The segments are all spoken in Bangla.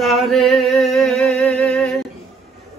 যারে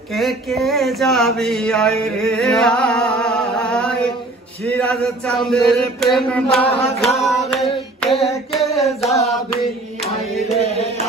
কে কে যাবি আয় রে আয় সিরাজ চাঁদের প্রেম বাজারে কে কে যাবি আয় রে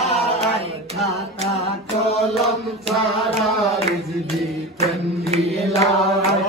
আয় খাতা কলম ছাড়া রিজবি কন্দিলায়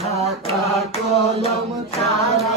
খাতা কলম ছাড়া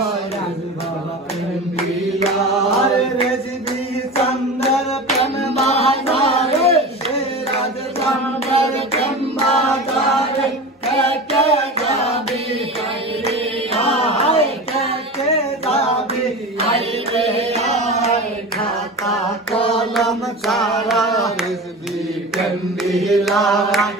কন্দিলায় রিজবি চাঁদের প্রেম বাজারে সিরাজ চাঁদের প্রেম বাজারে কে কে যাবি আয় রে আয় কে কে যাবি আয় রে আয় খাতা কলম ছাড়া রিজবি কন্দিলায়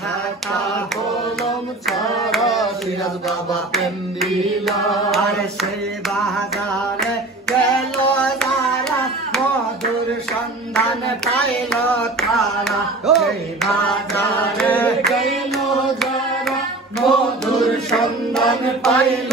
খাতা কলম ছাড়া সিরাজ বাবা কন্দিলায় সেই বাজারে গেল যারা মধুর সন্ধান পাইল তারা সেই বাজারে গেল যারা মধুর সন্ধান পাইল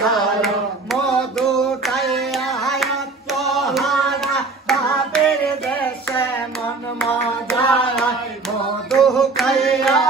তারা মধু খাইয়া হারা বাবের দেশে মন মজায় মধু খাইয়া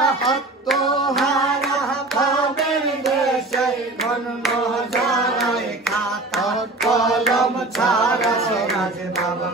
হারা বাবের দেশে মন মজায় খাতা কলম ছাড়া সিরাজ বাবা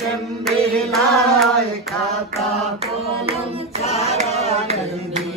কন্দিলায় খাতা কলম ছাড়া রিজবি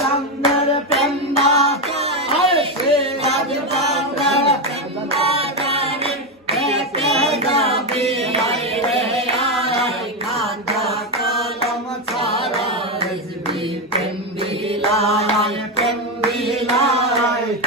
চাঁদের প্রেম বাজারে সিরাজ চাঁদের প্রেম বাজারে কে কে যাবি আয় রে আয় খাতা কলম ছাড়া রিজবি কন্দিলায়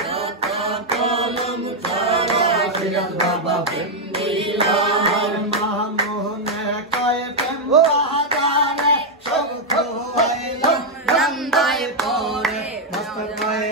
খাতা কলম ছাড়া সিরাজ বাবা কন্দিলায় মামুনে কয় প্রেম বাজারে সব খোয়াইলাম গন্ধায় পরে মস্ত কয়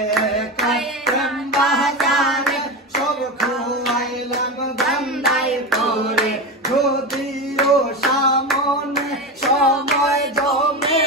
প্রেম বাজারে সব খোয়াইলাম গন্ধায় পরে যদিও সামনে সময় জমে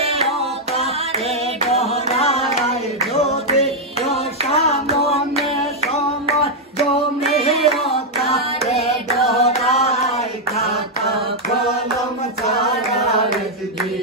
তাতে ডরায় যদিও সামনে সময় জমে তাতে ডরায় খাতা কলম ছাড়া রিজবি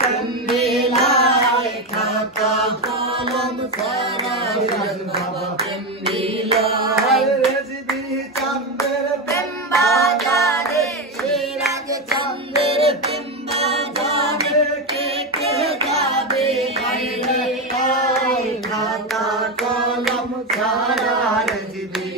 কন্দিলায় খাতা কলম ছাড়া সিরাজ বাবা কন্দিলায় রিজবি চাঁদের প্রেম বাজারে সিরাজ চাঁদের প্রেম বাজারে কে কে যাবে আয় রে আয় খাতা কলম ছাড়া রিজবি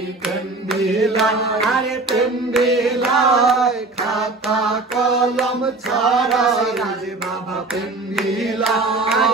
কন্দিলায় খাতা কলম ছাড়া সিরাজ বাবা কন্দিলায়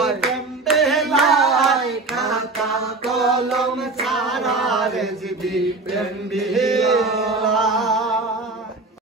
খাতা কলম ছাড়া রিজবি কন্দিলায়।